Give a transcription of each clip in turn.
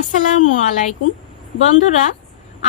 আসসালামু আলাইকুম বন্ধুরা,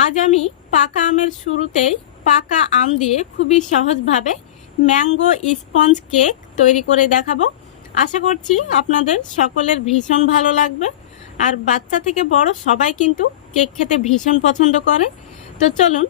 আজ আমি পাকা আমের শুরুতেই পাকা আম দিয়ে খুবই সহজভাবে ম্যাঙ্গো স্পঞ্জ কেক তৈরি করে দেখাবো। আশা করছি আপনাদের সকলের ভীষণ ভালো লাগবে। আর বাচ্চা থেকে বড় সবাই কিন্তু কেক খেতে ভীষণ পছন্দ করে। তো চলুন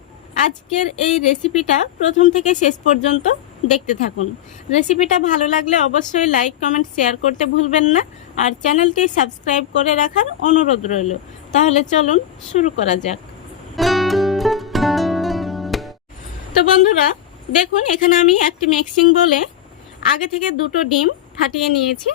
আজকের এই রেসিপিটা প্রথম থেকে শেষ পর্যন্ত দেখতে থাকুন। রেসিপিটা ভালো লাগলে অবশ্যই লাইক কমেন্ট শেয়ার করতে ভুলবেন না, আর চ্যানেলটি সাবস্ক্রাইব করে রাখার অনুরোধ রইল। তাহলে চলুন শুরু করা যাক। তো বন্ধুরা দেখুন, এখানে আমি একটি মিক্সিং বলে আগে থেকে দুটো ডিম ফাটিয়ে নিয়েছি।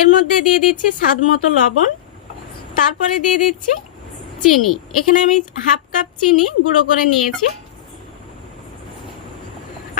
এর মধ্যে দিয়ে দিচ্ছি স্বাদ মতো লবণ, তারপরে দিয়ে দিচ্ছি চিনি। এখানে আমি হাফ কাপ চিনি গুঁড়ো করে নিয়েছি।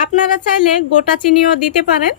আপনারা চাইলে গোটা চিনিও দিতে পারেন,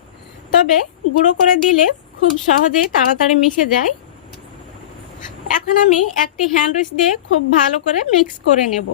তবে গুঁড়ো করে দিলে খুব সহজেই তাড়াতাড়ি মিশে যায়। এখন আমি একটি হ্যান্ড উইচ দিয়ে খুব ভালো করে মিক্স করে নেব।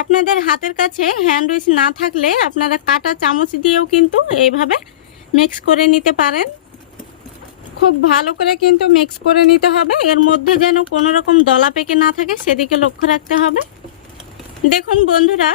আপনাদের হাতের কাছে হ্যান্ড উইচ না থাকলে আপনারা কাঁটা চামচ দিয়েও কিন্তু এইভাবে মিক্স করে নিতে পারেন। খুব ভালো করে কিন্তু মিক্স করে নিতে হবে, এর মধ্যে যেন কোনো রকম দলা পেকে না থাকে সেদিকে লক্ষ্য রাখতে হবে। দেখুন বন্ধুরা,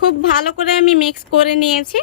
খুব ভালো করে আমি মিক্স করে নিয়েছি।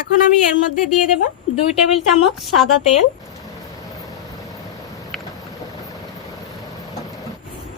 এখন আমি এর মধ্যে দিয়ে দেব 2 টেবিল চামচ সাদা তেল।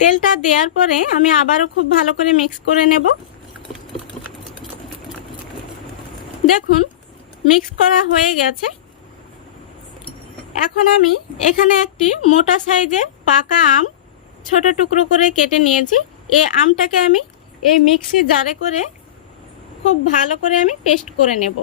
তেলটা দেওয়ার পরে আমি আবারও খুব ভালো করে মিক্স করে নেব। দেখুন মিক্স করা হয়ে গেছে। এখন আমি এখানে একটি মোটা সাইজের পাকা আম ছোট টুকরো করে কেটে নিয়েছি। এই আমটাকে আমি এই মিক্সি জারে করে খুব ভালো করে আমি পেস্ট করে নেব।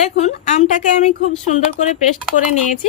দেখুন আমটাকে আমি খুব সুন্দর করে পেস্ট করে নিয়েছি।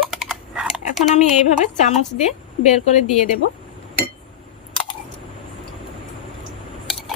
এখন আমি এইভাবে চামচ দিয়ে বের করে দিয়ে দেব।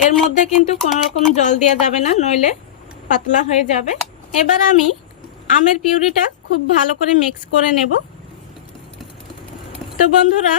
এর মধ্যে কিন্তু কোনো রকম জল দেওয়া যাবে না, নইলে পাতলা হয়ে যাবে। এবার আমি আমের পিউরিটা খুব ভালো করে মিক্স করে নেব। তো বন্ধুরা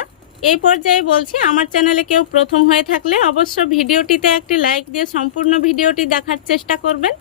এই পর্যায়ে বলছি, আমার চ্যানেলে কেউ প্রথম হয়ে থাকলে অবশ্য ভিডিওটিতে একটি লাইক দিয়ে সম্পূর্ণ ভিডিওটি দেখার চেষ্টা করবেন,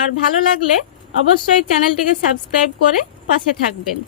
আর ভালো লাগলে অবশ্যই চ্যানেলটিকে সাবস্ক্রাইব করে পাশে থাকবেন।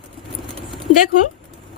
দেখুন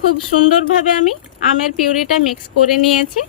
খুব সুন্দরভাবে আমি আমের পিউরিটা মিক্স করে নিয়েছি।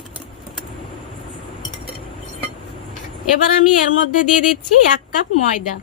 এবার আমি এর মধ্যে দিয়ে দিচ্ছি 1 কাপ ময়দা।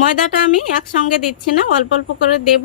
ময়দাটা আমি একসঙ্গে দিচ্ছি না, অল্প অল্প করে দেব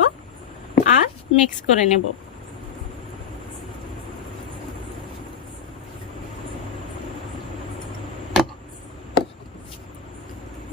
আর মিক্স করে নেব।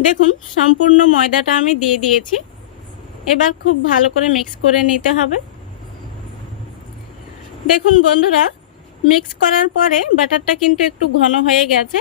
দেখুন সম্পূর্ণ ময়দাটা আমি দিয়ে দিয়েছি। এবার খুব ভালো করে মিক্স করে নিতে হবে। দেখুন বন্ধুরা, মিক্স করার পরে ব্যাটারটা কিন্তু একটু ঘন হয়ে গেছে,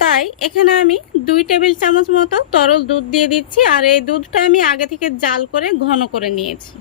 তাই এখানে আমি 2 টেবিল চামচ মতো তরল দুধ দিয়ে দিচ্ছি। আর এই দুধটা আমি আগে থেকে জাল করে ঘন করে নিয়েছি।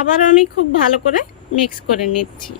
আবারও আমি খুব ভালো করে মিক্স করে নিচ্ছি।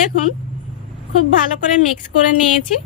দেখুন খুব ভালো করে মিক্স করে নিয়েছি।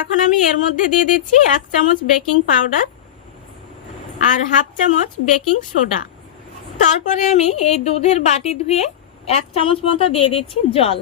এখন আমি এর মধ্যে দিয়ে দিচ্ছি 1 চামচ বেকিং পাউডার আর হাফ চামচ বেকিং সোডা। তারপরে আমি এই দুধের বাটি ধুয়ে 1 চামচ মতো দিয়ে দিচ্ছি জল।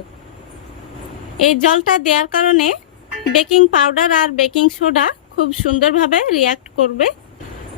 এই জলটা দেওয়ার কারণে বেকিং পাউডার আর বেকিং সোডা খুব সুন্দরভাবে রিঅ্যাক্ট করবে।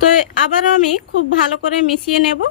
তো আবারও আমি খুব ভালো করে মিশিয়ে নেব।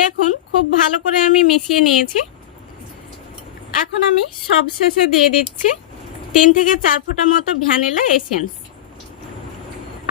দেখুন খুব ভালো করে আমি মিশিয়ে নিয়েছি। এখন আমি সবশেষে দিয়ে দিচ্ছি 3 থেকে 4 ফোঁটা মতো ভ্যানিলা এসেন্স।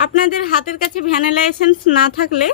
আপনাদের হাতের কাছে ভ্যানিলা এসেন্স না থাকলে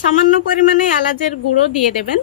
সামান্য পরিমাণে এলাচের গুঁড়ো দিয়ে দেবেন,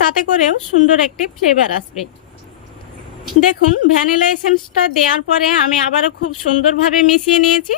তাতে করেও সুন্দর একটি ফ্লেভার আসবে। দেখুন ভ্যানিলা এসেন্সটা দেওয়ার পরে আমি আবারও খুব সুন্দরভাবে মিশিয়ে নিয়েছি।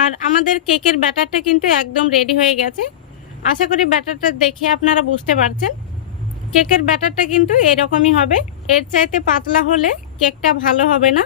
আর আমাদের কেকের ব্যাটারটা কিন্তু একদম রেডি হয়ে গেছে। আশা করি ব্যাটারটা দেখে আপনারা বুঝতে পারছেন। কেকের ব্যাটারটা কিন্তু এরকমই হবে। এর চাইতে পাতলা হলে কেকটা ভালো হবে না,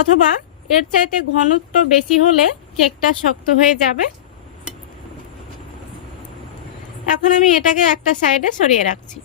অথবা এর চাইতে ঘনত্ব বেশি হলে কেকটা শক্ত হয়ে যাবে। এখন আমি এটাকে একটা সাইডে সরিয়ে রাখছি।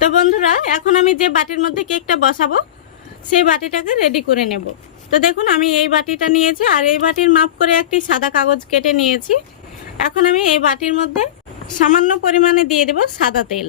তো বন্ধুরা এখন আমি যে বাটির মধ্যে কেকটা বসাবো সেই বাটিটাকে রেডি করে নেব। তো দেখুন আমি এই বাটিটা নিয়েছি, আর এই বাটির মাপ করে একটি সাদা কাগজ কেটে নিয়েছি। এখন আমি এই বাটির মধ্যে সামান্য পরিমাণে দিয়ে দেব সাদা তেল।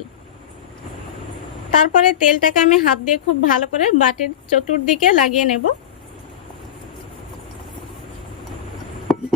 তারপরে তেলটাকে আমি হাত দিয়ে খুব ভালো করে বাটির চতুর্দিকে লাগিয়ে নেব।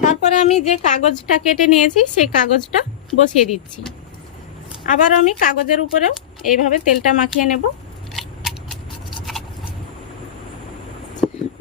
তারপরে আমি যে কাগজটা কেটে নিয়েছি সেই কাগজটা বসিয়ে দিচ্ছি। আবার আমি কাগজের উপরেও এইভাবে তেলটা মাখিয়ে নেব।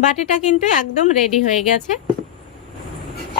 বাটিটা কিন্তু একদম রেডি হয়ে গেছে।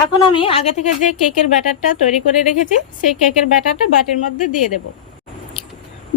এখন আমি আগে থেকে যে কেকের ব্যাটারটা তৈরি করে রেখেছি সেই কেকের ব্যাটারটা বাটির মধ্যে দিয়ে দেব।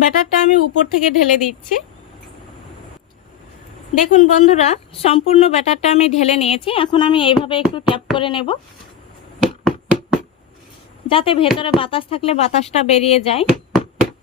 ব্যাটারটা আমি উপর থেকে ঢেলে দিচ্ছি। দেখুন বন্ধুরা, সম্পূর্ণ ব্যাটারটা আমি ঢেলে নিয়েছি। এখন আমি এইভাবে একটু ট্যাপ করে নেব, যাতে ভেতরে বাতাস থাকলে বাতাসটা বেরিয়ে যায়।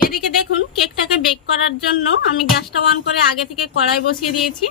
এদিকে দেখুন, কেকটাকে বেক করার জন্য আমি গ্যাসটা অন করে আগে থেকে কড়াই বসিয়ে দিয়েছি।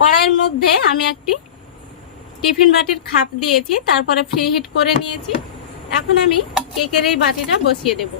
কড়াইয়ের মধ্যে আমি একটি টিফিন বাটির খাপ দিয়েছি, তারপরে ফ্রি হিট করে নিয়েছি। এখন আমি কেকের এই বাটিটা বসিয়ে দেব।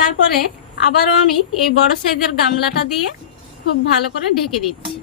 তারপরে আবারও আমি এই বড় সাইজের গামলাটা দিয়ে খুব ভালো করে ঢেকে দিচ্ছি।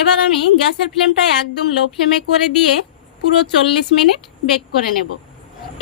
এবার আমি গ্যাসের ফ্লেমটা একদম লো ফ্লেমে করে দিয়ে পুরো 40 মিনিট বেক করে নেব।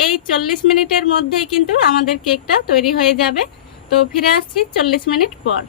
এই 40 মিনিটের মধ্যেই কিন্তু আমাদের কেকটা তৈরি হয়ে যাবে। তো ফিরে আসছি 40 মিনিট পর।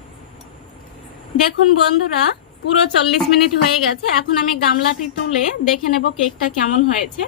দেখুন বন্ধুরা, পুরো 40 মিনিট হয়ে গেছে। এখন আমি গামলাটি তুলে দেখে নেব কেকটা কেমন হয়েছে।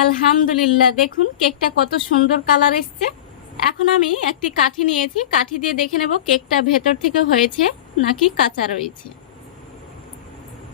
আলহামদুলিল্লাহ, দেখুন কেকটা কত সুন্দর কালার এসছে। এখন আমি একটি কাঠি নিয়েছি, কাঠি দিয়ে দেখে নেব কেকটা ভেতর থেকে হয়েছে নাকি কাঁচা রয়েছে।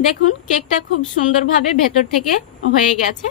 দেখুন কেকটা খুব সুন্দরভাবে ভেতর থেকে হয়ে গেছে,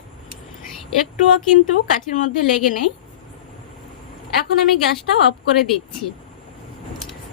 একটুও কিন্তু কাঠির মধ্যে লেগে নেই। এখন আমি গ্যাসটা অফ করে দিচ্ছি।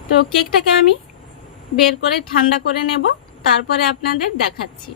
তো কেকটাকে আমি বের করে ঠান্ডা করে নেব, তারপরে আপনাদের দেখাচ্ছি।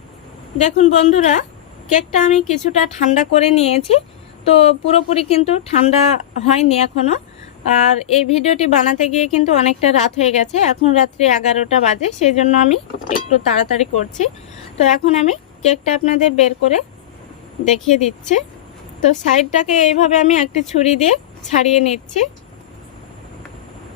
দেখুন বন্ধুরা, কেকটা আমি কিছুটা ঠান্ডা করে নিয়েছি। তো পুরোপুরি কিন্তু ঠান্ডা হয়নি এখনও। আর এই ভিডিওটি বানাতে গিয়ে কিন্তু অনেকটা রাত হয়ে গেছে, এখন রাত্রি 11টা বাজে, সেই জন্য আমি একটু তাড়াতাড়ি করছি। তো এখন আমি কেকটা আপনাদের বের করে দেখিয়ে দিচ্ছি। তো সাইডটাকে এইভাবে আমি একটি ছুরি দিয়ে ছাড়িয়ে নিচ্ছি।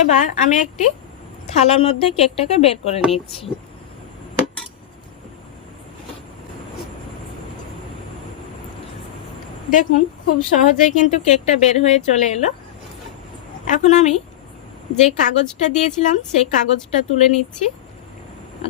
এবার আমি একটি থালার মধ্যে কেকটাকে বের করে নিচ্ছি। দেখুন খুব সহজেই কিন্তু কেকটা বের হয়ে চলে এলো। এখন আমি যে কাগজটা দিয়েছিলাম সেই কাগজটা তুলে নিচ্ছি।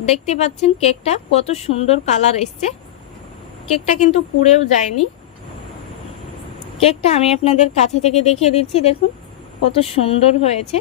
দেখতে পাচ্ছেন কেকটা কত সুন্দর কালার এসছে। কেকটা কিন্তু পুড়েও যায়নি। কেকটা আমি আপনাদের কাছে থেকে দেখিয়ে দিচ্ছি। দেখুন কত সুন্দর হয়েছে।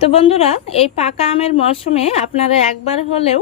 তো বন্ধুরা, এই পাকা আমের মরশুমে আপনারা একবার হলেও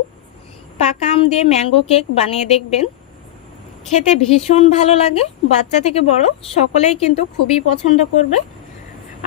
পাকা আম দিয়ে ম্যাঙ্গো কেক বানিয়ে দেখবেন। খেতে ভীষণ ভালো লাগে, বাচ্চা থেকে বড় সকলেই কিন্তু খুবই পছন্দ করবে।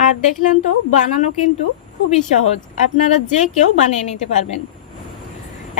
আর দেখলেন তো, বানানো কিন্তু খুবই সহজ, আপনারা যে কেউ বানিয়ে নিতে পারবেন।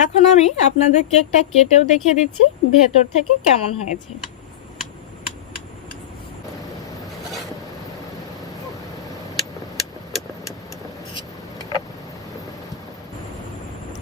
এখন আমি আপনাদের কেকটা কেটেও দেখিয়ে দিচ্ছি ভেতর থেকে কেমন হয়েছে।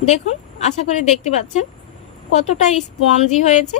দেখুন, আশা করি দেখতে পাচ্ছেন কতটা স্পঞ্জি হয়েছে,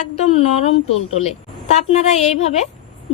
একদম নরম তুলতুলে। তা আপনারা এইভাবে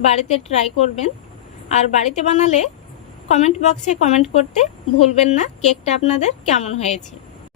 বাড়িতে ট্রাই করবেন। আর বাড়িতে বানালে কমেন্ট বক্সে কমেন্ট করতে ভুলবেন না কেকটা আপনাদের কেমন হয়েছে।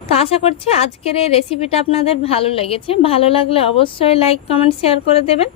তো আশা করছি আজকের এই রেসিপিটা আপনাদের ভালো লেগেছে। ভালো লাগলে অবশ্যই লাইক কমেন্ট শেয়ার করে দেবেন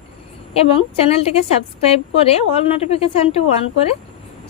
এবং চ্যানেলটিকে সাবস্ক্রাইব করে অল নোটিফিকেশানটি অন করে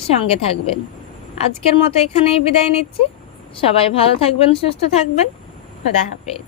সঙ্গে থাকবেন। আজকের মতো এখানেই বিদায় নিচ্ছি। সবাই ভালো থাকবেন, সুস্থ থাকবেন। খোদা হাফেজ।